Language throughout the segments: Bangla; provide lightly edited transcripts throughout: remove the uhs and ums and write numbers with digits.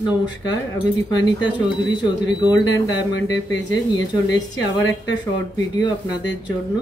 নমস্কার, আমি দীপানিতা চৌধুরী চৌধুরী গোল্ড অ্যান্ড ডায়মন্ডের পেজে নিয়ে চলে এসেছি আবার একটা শর্ট ভিডিও আপনাদের জন্য।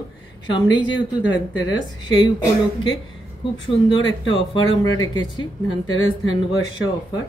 সামনেই যেহেতু ধনতেরাস, সেই উপলক্ষে খুব সুন্দর একটা অফার আমরা রেখেছি, ধনতেরাস ধনবর্ষা অফার।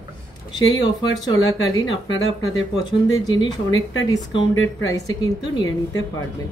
সেই অফার চলাকালীন আপনারা আপনাদের পছন্দের জিনিস অনেকটা ডিসকাউন্টেড প্রাইসে কিন্তু নিয়ে নিতে পারবেন।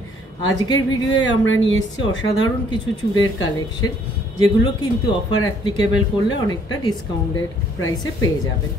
আজকের ভিডিওয়ে আমরা নিয়ে এসেছি অসাধারণ কিছু চুড়ের কালেকশন, যেগুলো কিন্তু অফার অ্যাপ্লিকেবল করলে অনেকটা ডিসকাউন্টেড প্রাইসে পেয়ে যাবেন।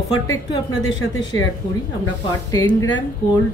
অফারটা একটু আপনাদের সাথে শেয়ার করি। আমরা পার 10 গ্রাম গোল্ড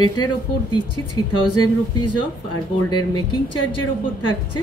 রেটের ওপর দিচ্ছি 3000 রুপিজ অফ, আর গোল্ডের মেকিং চার্জের ওপর থাকছে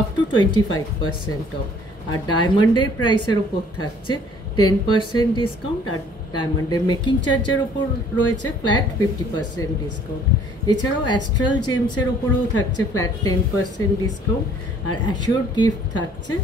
আপ টু 25% অফ, আর ডায়মন্ডের প্রাইসের ওপর থাকছে 10% ডিসকাউন্ট, আর ডায়মন্ডের মেকিং চার্জের ওপর রয়েছে ফ্ল্যাট 50% ডিসকাউন্ট। এছাড়াও অ্যাস্ট্রাল জেমসের ওপরেও থাকছে ফ্ল্যাট 10% ডিসকাউন্ট, আর অ্যাশিওর গিফট থাকছে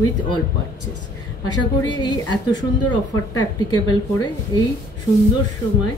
উইথ অল পারচেস। আশা করি এই এত সুন্দর অফারটা অ্যাপ্লিকেবল করে এই সুন্দর সময়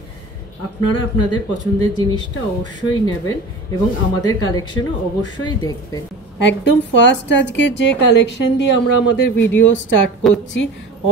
আপনারা আপনাদের পছন্দের জিনিসটা অবশ্যই নেবেন এবং আমাদের কালেকশনও অবশ্যই দেখবেন। একদম ফার্স্ট আজকের যে কালেকশন দিয়ে আমরা আমাদের ভিডিও স্টার্ট করছি,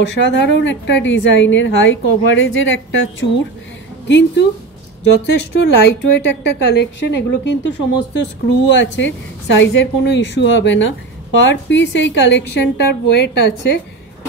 অসাধারণ একটা ডিজাইনের হাই কভারেজের একটা চূড়, কিন্তু যথেষ্ট লাইট ওয়েট একটা কালেকশন। এগুলো কিন্তু সমস্ত স্ক্রু আছে, সাইজের কোনো ইস্যু হবে না। পার পিস এই কালেকশনটার ওয়েট আছে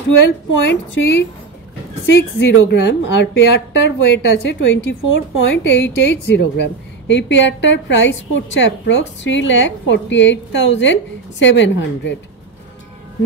12.360 গ্রাম, আর পেয়ারটার ওয়েট আছে 24.880 গ্রাম। এই পেয়ারটার প্রাইস পড়ছে অ্যাপ্রক্স 3,48,700।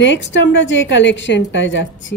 নেক্সট আমরা যে কালেকশনটায় যাচ্ছি,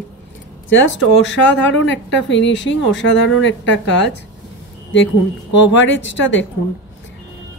জাস্ট অসাধারণ একটা ফিনিশিং, অসাধারণ একটা কাজ। দেখুন কভারেজটা দেখুন,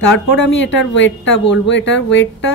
তারপর আমি এটার ওয়েটটা বলবো। এটার ওয়েটটা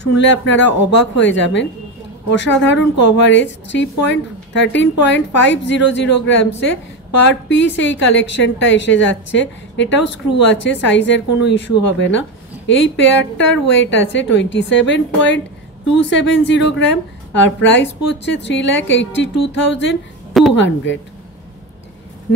শুনলে আপনারা অবাক হয়ে যাবেন। অসাধারণ কভারেজ, 13.500 গ্রামসে পার পিস এই কালেকশনটা এসে যাচ্ছে। এটাও স্ক্রু আছে, সাইজের কোনো ইস্যু হবে না। এই পেয়ারটার ওয়েট আছে 27.270 গ্রাম, আর প্রাইস পড়ছে 3,82,200।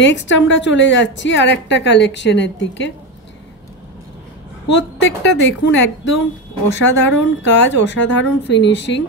নেক্সট আমরা চলে যাচ্ছি আর একটা কালেকশনের দিকে। প্রত্যেকটা দেখুন একদম অসাধারণ কাজ, অসাধারণ ফিনিশিং,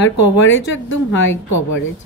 আর কভারেজও একদম হাই কভারেজ।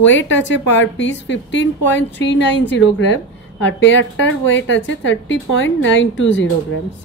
ওয়েট আছে পার পিস 15.390 গ্রাম, আর পেয়ারটার ওয়েট আছে 30.920 গ্রামস,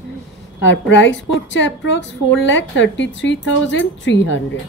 আর প্রাইস পড়ছে অ্যাপ্রক্স 4,33,300।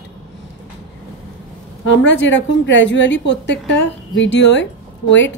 আমরা যেরকম গ্র্যাজুয়ালি প্রত্যেকটা ভিডিওয় ওয়েট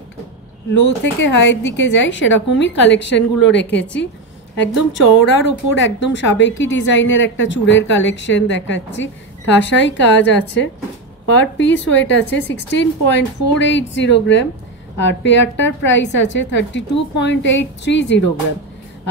লো থেকে হাইয়ের দিকে যাই, সেরকমই কালেকশনগুলো রেখেছি। একদম চওড়ার ওপর একদম সাবেকি ডিজাইনের একটা চূড়ের কালেকশন দেখাচ্ছি, ঠাসাই কাজ আছে। পার পিস ওয়েট আছে 16.480 গ্রাম, আর পেয়ারটার প্রাইস আছে 32.830 গ্রাম,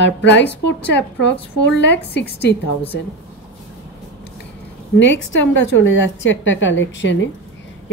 আর প্রাইস পড়ছে অ্যাপ্রক্স 4,60,000। নেক্সট আমরা চলে যাচ্ছি একটা কালেকশনে।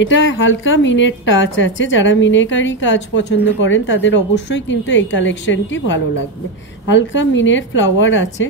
এটা হালকা মিনের টাচ আছে, যারা মিনেকারি কাজ পছন্দ করেন তাদের অবশ্যই কিন্তু এই কালেকশনটি ভালো লাগবে। হালকা মিনের ফ্লাওয়ার আছে,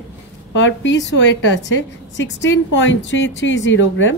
পার পিস ওয়েট আছে 16.330 গ্রাম,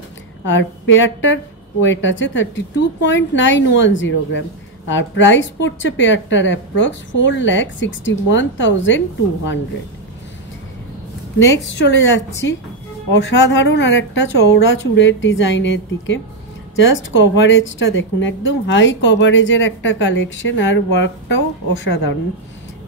আর পেয়ারটার ওয়েট আছে 32.910 গ্রাম, আর প্রাইস পড়ছে পেয়ারটার অ্যাপ্রক্স 4,61,200। নেক্সট চলে যাচ্ছি অসাধারণ আর একটা চওড়া চূড়ের ডিজাইনের দিকে। জাস্ট কভারেজটা দেখুন, একদম হাই কভারেজের একটা কালেকশন, আর ওয়ার্কটাও অসাধারণ।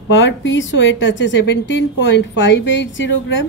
পার পিস ওয়েট আছে 17.580 গ্রাম,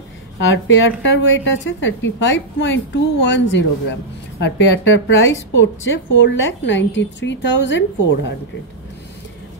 আর পেয়ারটার ওয়েট আছে 35.210 গ্রাম, আর পেয়ারটার প্রাইস পড়ছে 4,93,400।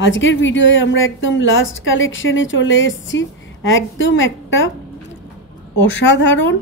আজকের ভিডিওয়ে আমরা একদম লাস্ট কালেকশনে চলে এসেছি। একদম একটা অসাধারণ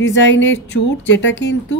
ডিজাইনের চূড়, যেটা কিন্তু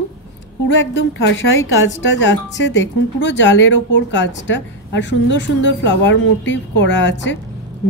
পুরো একদম ঠাসাই কাজটা যাচ্ছে। দেখুন পুরো জালের ওপর কাজটা, আর সুন্দর সুন্দর ফ্লাওয়ার মোটিভ করা আছে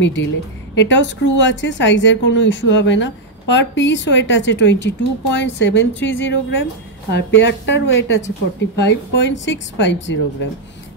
মিডিলে। এটাও স্ক্রু আছে, সাইজের কোনো ইস্যু হবে না। পার পিস ওয়েট আছে 22.730 গ্রাম, আর পেয়ারটার ওয়েট আছে 45.650 গ্রাম,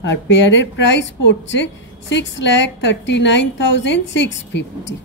আর পেয়ারের প্রাইস পড়ছে 6,39,650।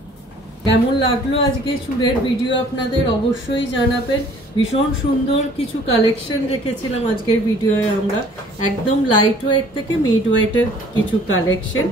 কেমন লাগলো আজকে চূড়ের ভিডিও আপনাদের অবশ্যই জানাবেন। ভীষণ সুন্দর কিছু কালেকশন রেখেছিলাম আজকের ভিডিওয়ে আমরা, একদম লাইট ওয়েট থেকে মিড ওয়েটের কিছু কালেকশন।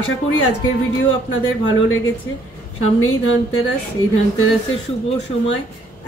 আশা করি আজকের ভিডিও আপনাদের ভালো লেগেছে। সামনেই ধনতেরাস, এই ধনতেরাসের শুভ সময়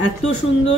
এত সুন্দর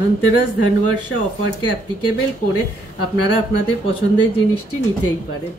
ধনতেরাস ধনবর্ষা অফারকে অ্যাপ্লিকেবল করে আপনারা আপনাদের পছন্দের জিনিসটি নিতেই পারেন।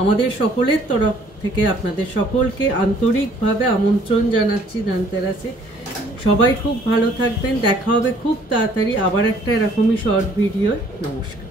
আমাদের সকলের তরফ থেকে আপনাদের সকলকে আন্তরিকভাবে আমন্ত্রণ জানাচ্ছি ধনতেরাসে। সবাই খুব ভালো থাকবেন। দেখা হবে খুব তাড়াতাড়ি আবার একটা এরকমই শর্ট ভিডিও। নমস্কার।